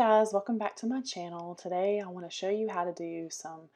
Guys, welcome back to my channel. Today I want to show you how to do some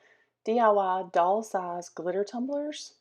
DIY doll size glitter tumblers.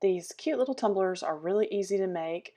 These cute little tumblers are really easy to make.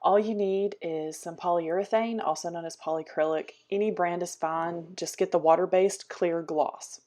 All you need is some polyurethane, also known as polyacrylic. Any brand is fine, just get the water-based clear gloss.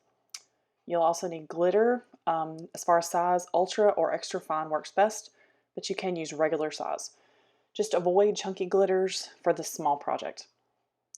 You'll also need glitter. As far as size, ultra or extra fine works best, but you can use regular size. Just avoid chunky glitters for this small project.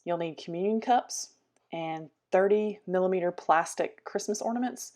You'll need communion cups and 30mm plastic Christmas ornaments,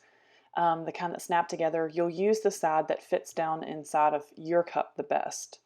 the kind that snap together. You'll use the side that fits down inside of your cup the best.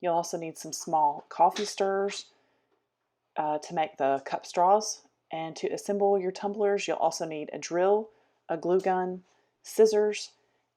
You'll also need some small coffee stirrers to make the cup straws. And to assemble your tumblers, you'll also need a drill, a glue gun, scissors,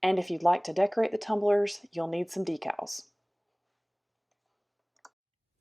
and if you'd like to decorate the tumblers, you'll need some decals.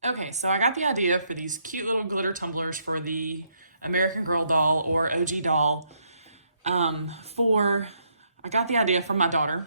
Okay, so I got the idea for these cute little glitter tumblers for the American Girl doll or OG doll. I got the idea from my daughter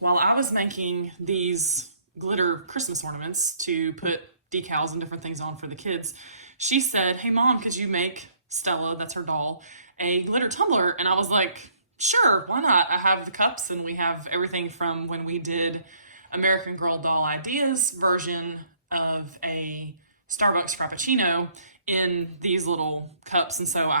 while I was making these glitter Christmas ornaments to put decals and different things on for the kids. She said, "Hey Mom, could you make Stella, that's her doll, a glitter tumbler?" And I was like, "Sure, why not? I have the cups and we have everything from when we did American Girl doll ideas version of a Starbucks Frappuccino in these little cups, and so I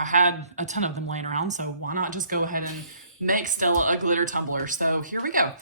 had a ton of them laying around, so why not just go ahead and make Stella a glitter tumbler?" So here we go.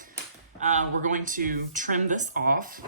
We're going to trim this off.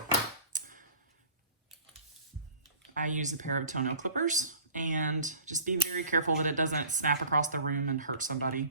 I use a pair of toenail clippers, and just be very careful that it doesn't snap across the room and hurt somebody.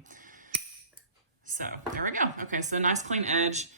So there we go. Okay, so nice clean edge.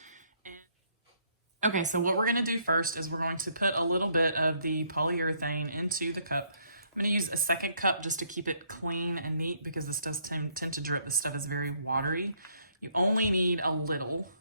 Okay, so what we're going to do first is we're going to put a little bit of the polyurethane into the cup. I'm going to use a second cup just to keep it clean and neat because this does tend to drip. This stuff is very watery. You only need a little.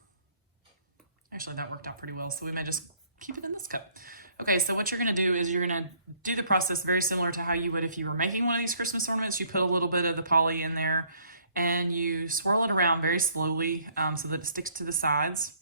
Actually, that worked out pretty well, so we may just keep it in this cup. Okay, so what you're going to do is you're going to do the process very similar to how you would if you were making one of these Christmas ornaments. You put a little bit of the poly in there and you swirl it around very slowly so that it sticks to the sides.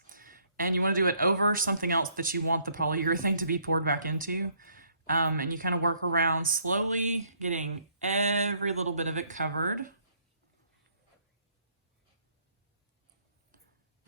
And you want to do it over something else that you want the polyurethane to be poured back into. And you kind of work around slowly, getting every little bit of it covered.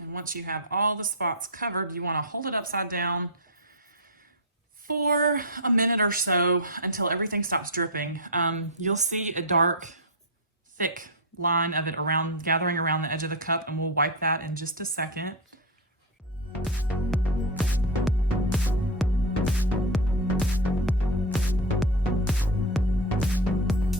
And once you have all the spots covered, you want to hold it upside down for a minute or so until everything stops dripping. You'll see a dark, thick line of it gathering around the edge of the cup, and we'll wipe that in just a second.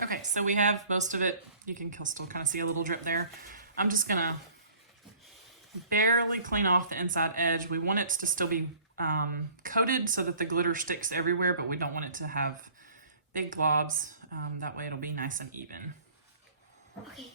Okay, so we have most of it. You can still kind of see a little drip there. I'm just gonna barely clean off the inside edge. We want it to still be coated so that the glitter sticks everywhere, but we don't want it to have big globs. That way it'll be nice and even. Okay.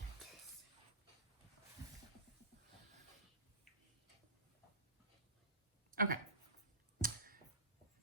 Okay.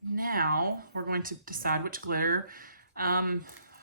Now we're going to decide which glitter. I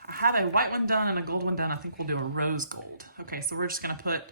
had a white one done and a gold one done. I think we'll do a rose gold. Okay, so we're just gonna put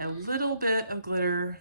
a little bit of glitter,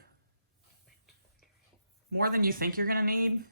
more than you think you're gonna need.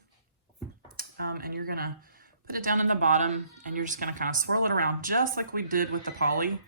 And you're gonna put it down in the bottom and you're just gonna kind of swirl it around just like we did with the poly.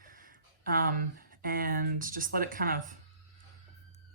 And just let it kind of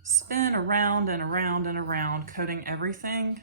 spin around and around and around, coating everything.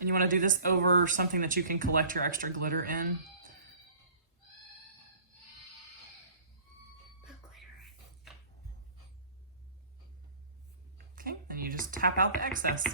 And you want to do this over something that you can collect your extra glitter in. Okay, then you just tap out the excess.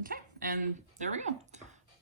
Okay, and there we go.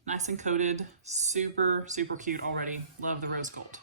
Nice and coated, super, super cute already. Love the rose gold.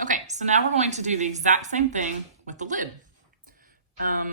Okay, so now we're going to do the exact same thing with the lid.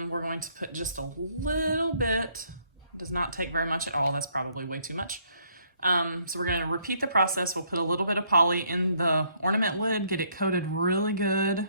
We're going to put just a little bit, does not take very much at all, that's probably way too much. So we're going to repeat the process. We'll put a little bit of poly in the ornament lid, get it coated really good,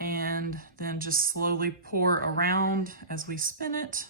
and then just slowly pour around as we spin it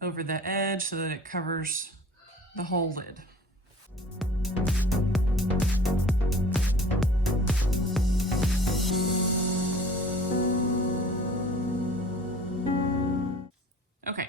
over the edge so that it covers the whole lid.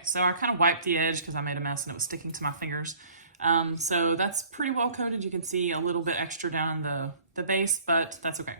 so I kind of wiped the edge because I made a mess and it was sticking to my fingers. So that's pretty well coated. You can see a little bit extra down in the base, but that's okay.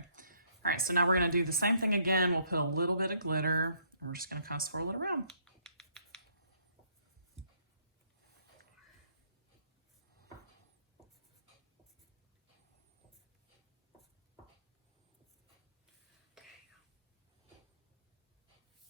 All right, so now we're gonna do the same thing again. We'll put a little bit of glitter and we're just gonna kind of swirl it around.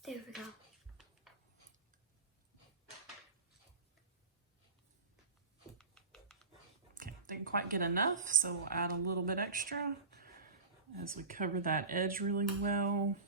There we go. Okay, didn't quite get enough, so we'll add a little bit extra as we cover that edge really well.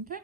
Okay.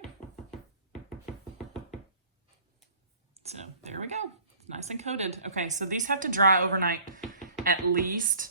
So there we go. It's nice and coated. Okay, so these have to dry overnight at least.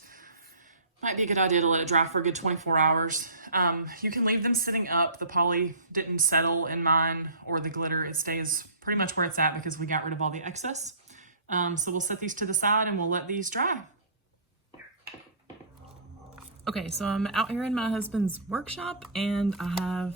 Might be a good idea to let it dry for a good 24 hours. You can leave them sitting up. The poly didn't settle in mine, or the glitter. It stays pretty much where it's at because we got rid of all the excess. So we'll set these to the side and we'll let these dry. Okay, so I'm out here in my husband's workshop and I have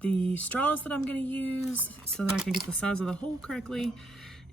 the straws that I'm going to use so that I can get the size of the hole correctly.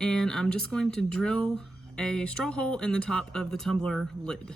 And I'm just going to drill a straw hole in the top of the tumbler lid.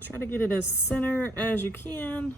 Try to get it as center as you can.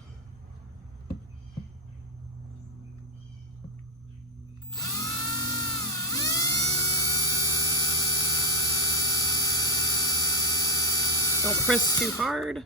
Don't press too hard.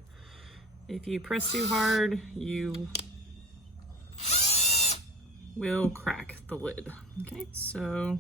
If you press too hard, you will crack the lid. Okay, so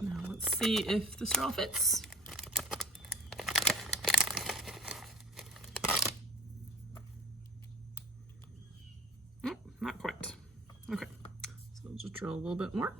now let's see if the straw fits. Not quite. Okay, so we'll just drill a little bit more.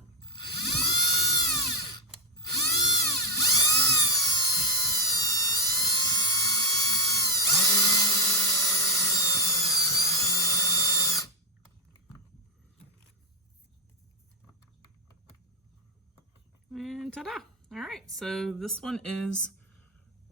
And ta-da! All right, so this one is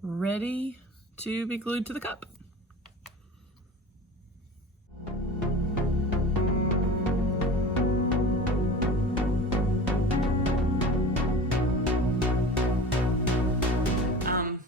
ready to be glued to the cup.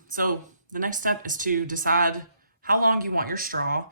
So the next step is to decide how long you want your straw.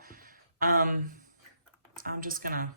I'm just gonna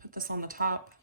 put this on the top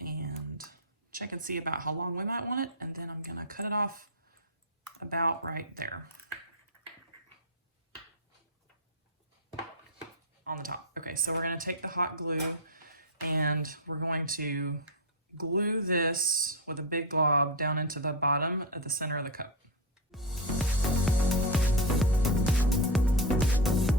and check and see about how long we might want it, and then I'm gonna cut it off about right there on the top. Okay, so we're gonna take the hot glue and we're going to glue this with a big glob down into the bottom at the center of the cup.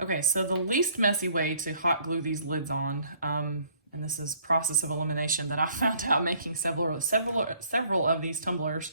Okay, so the least messy way to hot glue these lids on, and this is process of elimination that I found out making several of these tumblers,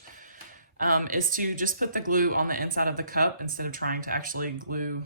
is to just put the glue on the inside of the cup instead of trying to actually glue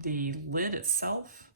the lid itself.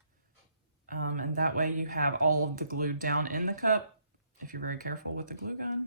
And that way you have all of the glue down in the cup if you're very careful with the glue gun.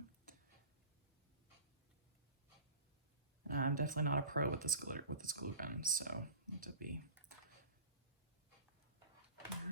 I'm definitely not a pro with this glue gun, so need to be.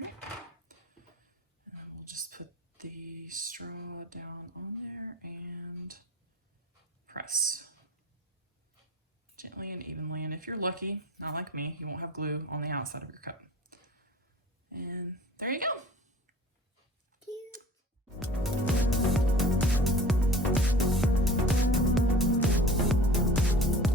Alright, and then we'll just put the straw down on there and press gently and evenly. And if you're lucky, not like me, you won't have glue on the outside of your cup. And there you go.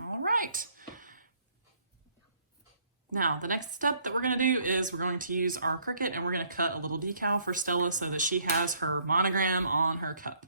All right. Now, the next step that we're going to do is we're going to use our Cricut and we're going to cut a little decal for Stella so that she has her monogram on her cup.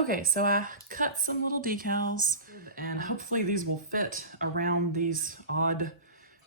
Okay, so I cut some little decals, and hopefully these will fit around these odd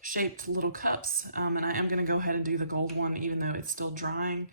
shaped little cups. And I am going to go ahead and do the gold one even though it's still drying,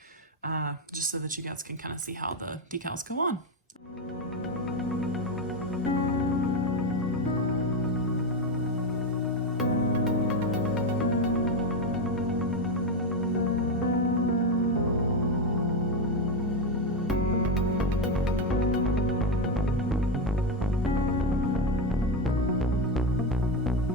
just so that you guys can kind of see how the decals go on.